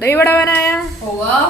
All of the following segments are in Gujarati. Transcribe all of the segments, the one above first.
દહીં વડા બનાયા? ઓવા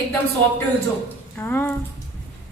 એકદમ સોફ્ટ જો. હા,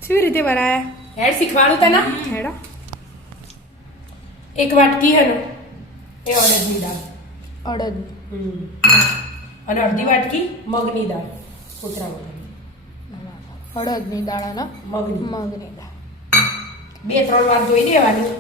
કેવી રીતે બનાયા? હેડ શીખવાડું તને. હેડો. એક વાટકી હે ને એ અડદની દાળ. અડદ. અને અડધી વાટકી મગની દાળ. કૂતરા વગરની. અડદની દાળ અને મગની મગની દાળ 2-3 વાર ધોઈ દેવાની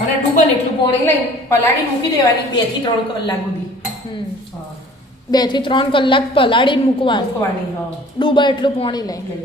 અને ડૂબન એટલું પાણી લઈને પલાળી મૂકી દેવાની 2 થી 3 કલાક સુધી. 2 થી 3 કલાક પલાળી મૂકવાની. હા, ડૂબા એટલું પાણી લઈ.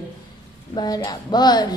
બરાબર.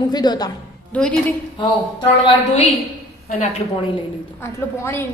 મૂકી દો તા. ધોઈ દીધી? હા, 3 વાર ધોઈ અને આટલું પાણી લઈ લીધું. આટલું પાણી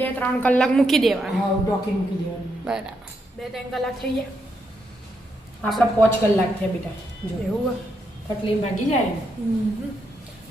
2-3 કલાક મૂકી દેવાનું. હા, ડોકી મૂકી દેવાનું. બરાબર. 2-3 કલાક થઈ ગયા. આપણા 5 કલાક થયા બેટા. જો એવું કટલી ભાગી જાય ને.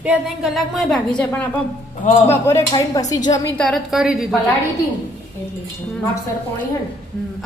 2-3 કલાકમાં ભાગી જાય, પણ હા. આપણે બપોરે ખાઈને પછી જમી તરત કરી દીધું. પલાળી હતી ને એટલે માપસર પાણી હે ને.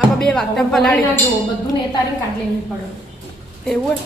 આપણે 2 વાગતા પલાળી ના જો બધું ને તારી કાઢ લેવી પડે. એવું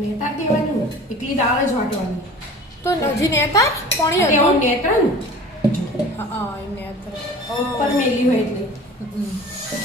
નેતાર દેવાનું એકલી દાળ જ વાટવાની. તો નજી નેતા પાણી તેઓ હતું. નેતા ને હા, એમ નેતા. ઉપર મેલી હોય એટલે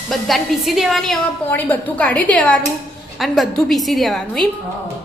બધાને પીસી દેવાની. હવે પાણી બધું કાઢી દેવાનું અને બધું પીસી દેવાનું. એમ હા.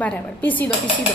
બરાબર. પીસી દો. પીસાઈ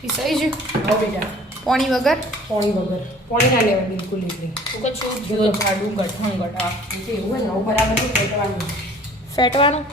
પીસાઈ ગયું. હા બેટા. પાણી વગર પાણી ના લેવા બિલકુલ એટલે જાડું ગઠણ ગઠા એવું હોય ને આવું બરાબર નહીં ફેટવાનું. ફેટવાનું.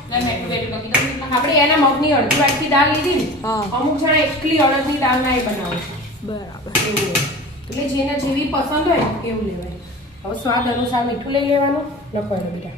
આપણે એના મગની અડધી વાટકી દાળ લીધી ને હા. અમુક જણા એકલી અડદની દાળ ના બનાવે બરાબર. એવું હોય. એટલે જેને જેવી પસંદ હોય એવું લેવાય. હવે સ્વાદ અનુસાર મીઠું લઈ લેવાનું. લખવાનું બેટા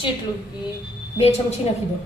જેટલું 2 ચમચી નાખી દો.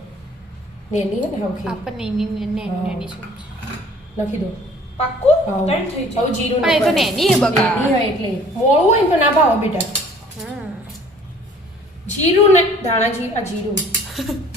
નેની હે ને હવખી આપણને નેની શું નાખી દો. પાક્કું હા. ત્રણ થઈ હવે જાય. જીરું પણ એ તો નેની હે બકા. નેની હોય એટલે મોળું હોય ને તો ના ભાવે બેટા. જીરું ને ધાણા જીરું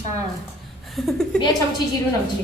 હા 2 ચમચી જીરું નાખજે.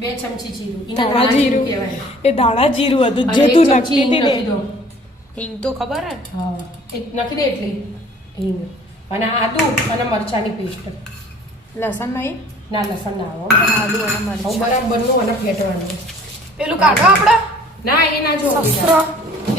2 ચમચી જીરું. એને ધાણા ધાણા જીરું જીરું કહેવાય. એ ધાણા જીરું હતું અને જે એક તું ચમચી નાખતી હિંગ નાખી હતી દો. હિંગ તો ખબર હે. હા, એક નાખી દે એટલી હિંગ. અને આદુ અને મરચાની પેસ્ટ. લસણ નહીં. ના લસણ ના આવો. આદુ અને હવે મરચાં. બરાબરનું અને ફેટવાનું. પેલું કાઢો આપણે ના એ ના જો શસ્ત્ર.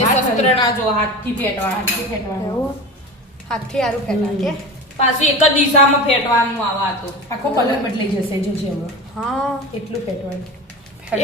એ શસ્ત્ર ના જો હાથથી ફેટવાનું. હાથથી ફેટવાનું. એવું હાથથી હારું ફેટા કે પાછું એક જ દિશામાં ફેટવાનું આવા તો આખો કલર બદલાઈ જશે જો જેમાં હા એટલું ફેટવાનું.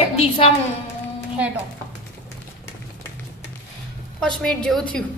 એક દિશામાં ફેટો 5 મિનિટ જેવું થયું.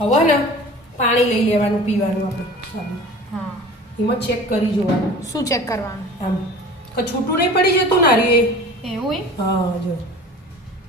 હવે ને પાણી લઈ લેવાનું પીવાનું આપણે. હા. એમાં ચેક કરી જોવાનું શું ચેક કરવાનું? આમ કે છૂટું નહીં પડી જતું નારી એ. એવું એમ? હા જો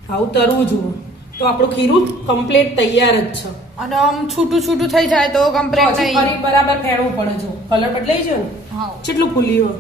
આવું તરવું જુઓ તો આપણું ખીરું કમ્પ્લીટ તૈયાર જ છે. અને આમ છૂટું છૂટું થઈ જાય તો કમ્પ્લીટ પછી નહીં. ફરી બરાબર ફેરવું પડે જો કલર બદલાઈ જાય ને હા. કેટલું ફૂલ્યું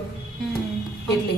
એટલે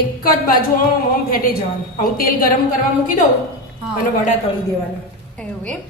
એક જ બાજુ આમ ફેટી જવાનું. આવું તેલ ગરમ કરવા મૂકી દઉં હા. અને વડા તળી દેવાના. એવું એમ?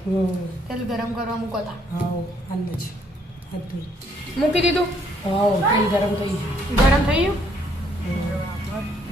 તેલ ગરમ કરવા મૂકો તા. હા હાલ જ હાથ ધોઈ. મૂકી દીધું. હા તેલ ગરમ થઈ ગયું. ગરમ થઈ ગયું.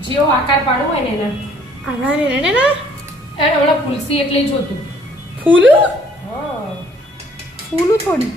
જેવો આકાર પાડવો હોય ને એના આના ને ને એને હમણાં ફૂલસી એટલે જોતું. ફૂલું હા ફૂલું થોડી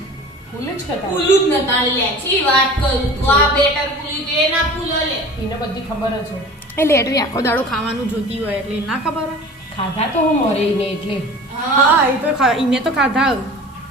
ફૂલ જ કરતા ફૂલું જ નતા લે છી વાત કરું તું આ બેટર ફૂલી તો એના ફૂલો લે એને બધી ખબર જ હોય. એટલે એટલી આખો દાડો ખાવાનું જોતી હોય એટલે ના ખબર હોય. ખાધા તો હું મરે ને એટલે હા એ તો એને તો ખાધા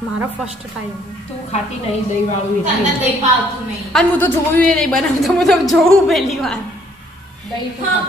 મારા ફર્સ્ટ ટાઈમ. તું ખાતી નહીં દહીં વાળું તને એટલે દહીં ભાવતું નહીં અને હું તો જોયું એ નહીં બનાવતો. હું તો જોઉં પહેલી વાર. દહીં હા.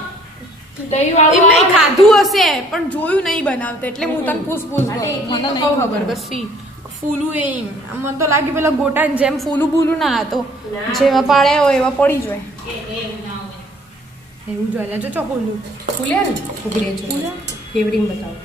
દહીં એમ વાળું નહીં ખાધું હશે પણ જોયું નહીં બનાવતા એટલે હું તને પૂછ અરે, એટલે મને તો નહીં કહું ખબર છું. કશી. ફૂલું એમ મને તો લાગ્યું પેલા ગોટાની જેમ ફૂલું બૂલું ના હતો. ના. જેવા પાડ્યા હોય એવા પડી જાય એવું ના હોય એવું જોઈ જો ફૂલું. ફૂલ્યા ને ઉગડે છે ફૂલ્યા? ફેવરિંગ બતાવો.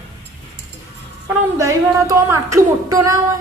પણ આમ દહીં વડા તો આમ આટલું મોટો ના હોય.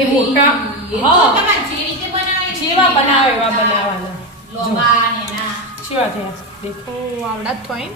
એ મોટા એ તો હા તમારે જે રીતે બનાવે જેવા બનાવે એવા બનાવવાના. લોબા ને ના જેવા થયા દેખો આવડા જ થાય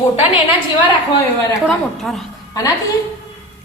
મોટા ને એના જેવા રાખવા એવા થોડા રાખવા. મોટા રાખ. આનાથી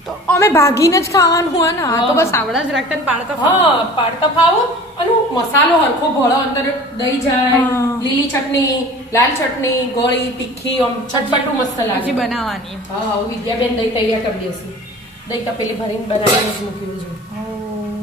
તો અમે ભાગીને જ ખાવાનું હોય ને આ તો બસ આવડા જ રાખતા ને પાડતા હા પાડતા ફાવો અને મસાલો હરખો ભળો અંદર દહીં જાય હા. લીલી ચટણી લાલ ચટણી ગોળી તીખી આમ ચટપટું મસ્ત હજી લાગે. બનાવવાની. હા વિદ્યાબેન દહીં તૈયાર કરી દેશે. દહીં તપેલી ભરીને બનાવીને જ મૂકેલું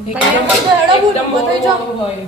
છે તૈયાર કરી દો, હેડો, એકદમ બતાવી જાઓ. મોળું હોય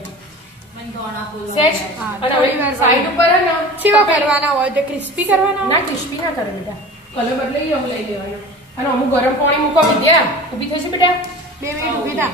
મને ધોણા પુલ સેજ હા, અને થોડી વાર સાઈડ ઉપર હે ને સેવા કરવાના હોય તો ક્રિસ્પી કરવાના હોય ના ક્રિસ્પી ના કરે બેટા કલર બદલાઈ એવું લઈ લેવાનો અને અમુક ગરમ પાણી મૂકો વિદ્યા ઊભી થઈ છે બેટા 2 મિનિટ ઊભી થા.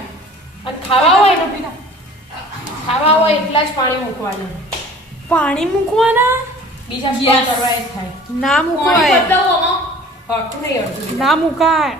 અને ખાવા હોય એટલા જ પાણી મૂકવાના પાણી મૂકવાના બીજા Yes. સ્ટોર કરવા એ જ થાય ના પાણી મૂકવાય બદલાવો આમાં. હક નહીં આવતું ના મુકાય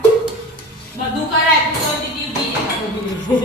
બધું કરાય તું તો દીદી ઊભી રહે.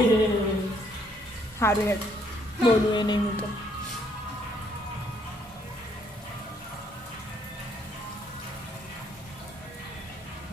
સારું યાર બોલું એ નહીં મૂકે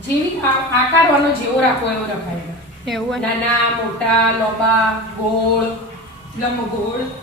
જેવી આકારવાનો જેવો રાખવો એવો રખાય એવું હોય નાના મોટા લોબા ગોળ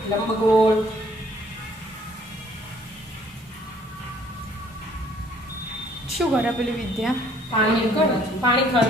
લંબગોળ શું કરે પેલી વિદ્યા પાણી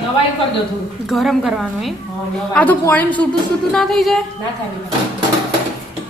નવાઈ કર દો થોડું ગરમ કરવાનું એમ હા, નવાઈ. આ તો પાણી છૂટું છૂટું ના થઈ જાય ના થાય બેટા.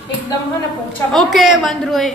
એકદમ હે ને પોચા ઓકે બંધ રોય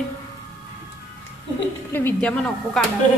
એટલે વિદ્યામાં નોખો કાઢા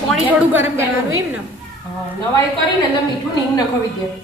પાણી થોડું ગરમ કરવાનું એમ ને હા, નવાઈ કરીને અંદર મીઠું નહીં નાખો વિદ્યા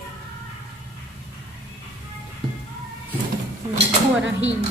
થોડા હિંગ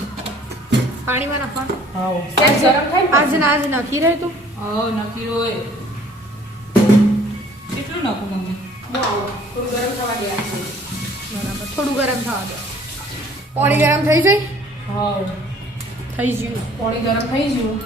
પાણીમાં નાખવાનું હા સેજ ગરમ થાય ને આજ ના આજ નાખી રહે તું હા નક્કી રોય કેટલું નાખું મમ્મી બહુ આવો. થોડું ગરમ થવા દે બરાબર થોડું ગરમ થવા દે પાણી ગરમ થઈ જાય હા થઈ ગયું પાણી ગરમ થઈ ગયું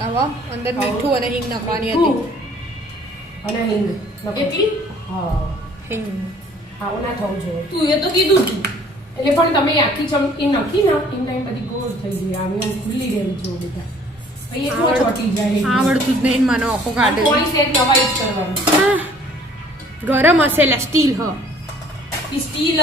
હવે અંદર મીઠું અને હિંગ નાખવાની હતી મીઠું અને હિંગ નાખો. એટલી હા હિંગ આવું ના થવું જોઈએ તું એ તો કીધું તું એટલે પણ તમે આખી ચમચી નાખી ને એમ ટાઈમ બધી ગોળ થઈ જાય આવી આમ ખુલ્લી રહેવી જોઈએ બેટા પછી એક વાર ચોટી જાય આવડતું જ નહીં મને આખો કાઢે પાણી સેજ નવાઈ જ કરવાનું આહ, ગરમ હશે લે સ્ટીલ હ સ્ટીલ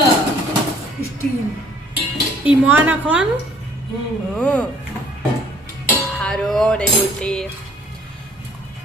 સ્ટીલ ઈમો નાખવાનું હમ. હારો ને બોલતે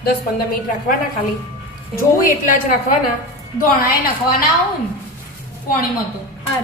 10-15 મિનિટ રાખવાના ખાલી જોવું એટલા જ રાખવાના ધોણા એ નાખવાના આવું ને પાણીમાં તો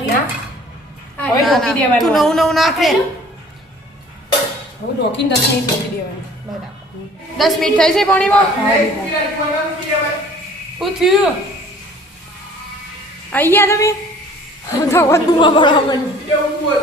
ના હવે ઢોકી દેવાનું તું નવું નવું નાખે હવે ઢોકીને 10 મિનિટ ઢોકી દેવાનું બરાબર 10 મિનિટ થઈ જાય પાણીમાં શું થયું અહીંયા તમે હું તો અવાજ બુમા પડવા માંડી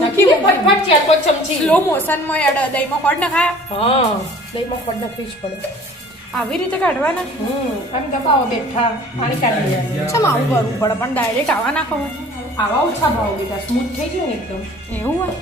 નાખી દે ફટફટ 4-5 ચમચી સ્લો મોશનમાં યાર દહીંમાં ખોટ ના ખાયા હા દહીંમાં ખોટ નાખવી જ પડે આવી રીતે કાઢવાના આમ દબાવો બેઠા પાણી કાઢી લેવાનું ચમ આવું કરવું પડે પણ ડાયરેક્ટ આવા ના ખબર આવા ઓછા ભાવ બેટા સ્મૂથ થઈ જાય ને એકદમ એવું હોય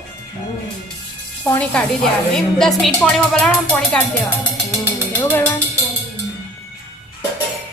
પાણી કાઢી દેવાનું એમ 10 મિનિટ પાણીમાં પલાળવાનું પાણી કાઢી દેવાનું એવું કરવાનું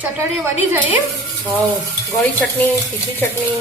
ચટણી બની જાય એમ હા ગળી ચટણી તીખી ચટણી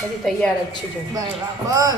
બધી તૈયાર જ છે જો બરાબર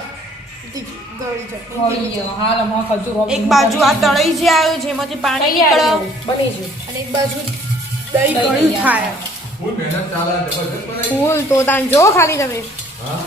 ગળી ચટણી હોય ગયો. હાલ હમણાં ખજૂર એક બાજુ આ તળાઈ જે આવ્યું જેમાંથી પાણી તૈયાર નીકળે જેવું બની ગયું અને એક બાજુ દહીં દહીં ગળ્યું તૈયાર થાય ફૂલ મહેનત ચાલે જબરજસ્ત બનાવી ફૂલ તો તાન જો ખાલી તમે હા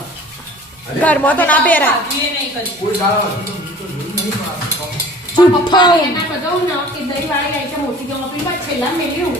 ઘરમાં તો ના પહેરાય ખાધું એ નહીં કર્યું. કોઈ દાળ જોયું નહીં પપ્પા એના બધાઉં ને કે દહીં વાળી આઈટમ ઓછી ગયો આપી બાદ છેલ્લા મેલ્યું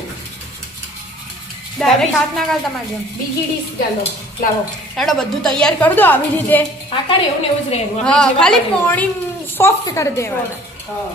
ડાયરેક્ટ હાથ ના કાઢતા તમારે જેમ બીજી ડીશ ચાલો લાવો એડો બધું તૈયાર કરી દો આવી રીતે આકાર એવું ને એવું જ રહેવું હા આપણે ખાલી જેવા પાણી સોફ્ટ કરી દેવાના હા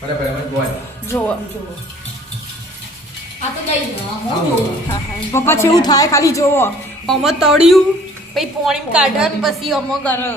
બરાબર એમ જ બોલ જો આ તો દહીં હું જોઉં. પપ્પા જેવું થાય ખાલી જોવો અમે તળ્યું પછી પાણી કાઢે ને પછી અમે કરે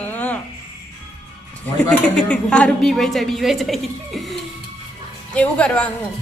મોડી વાત કરી સારું બીવાઈ જાય એવું કરવાનું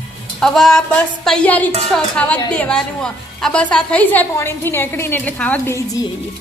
હવે આ બસ તૈયારી જ છે ખાવા જ દેવાનું આ બસ આ થઈ જાય પાણીથી નીકળીને એટલે ખાવા જ બેસી જઈએ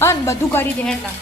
હા ને બધું કરી દે હેડના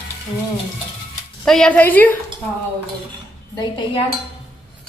તૈયાર થઈ ગયું હા દહીં તૈયાર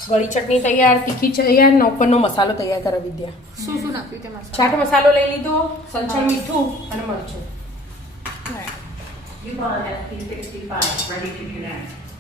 ગળી ચટણી તૈયાર તીખી તૈયાર ને ઉપરનો મસાલો તૈયાર કરે વિદ્યા શું શું નાખ્યું તેમાં ચાટ મસાલો લઈ લીધો સંચળ મીઠું અને મરચું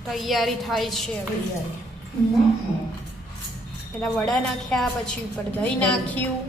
તૈયારી થાય છે હવે એના વડા નાખ્યા પછી ઉપર દહીં નાખ્યું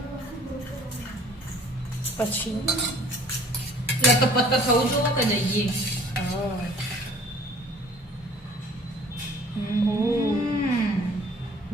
પછી લતપત થવું જો કે જઈએ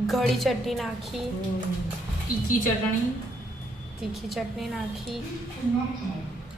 ગળી ચટણી નાખી તીખી ચટણી તીખી ચટણી નાખી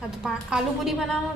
આ તો આલુ પૂરી બનાવો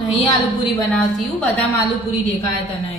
નહીં આલુપુરી બનાવતી હું બધામાં આલુપુરી દેખાય તને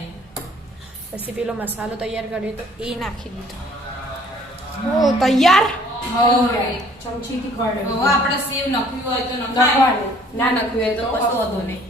પછી પેલો મસાલો તૈયાર કર્યો તો એ નાખી દીધો ઓ તૈયાર હવે ચમચીથી ખવડાવી. હવે આપણે સેવ નખવી હોય તો નખાય નખવાનું. ના નખવી હોય તો કશો વાંધો નહીં.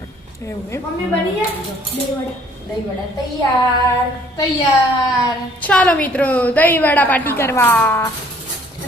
એવું એમ. મમ્મી બની ગયા દહીં વડા તૈયાર. તૈયાર. ચાલો મિત્રો દહીં વડા પાર્ટી કરવા.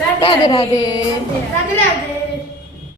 રાધે રાધે. રાધે રાધે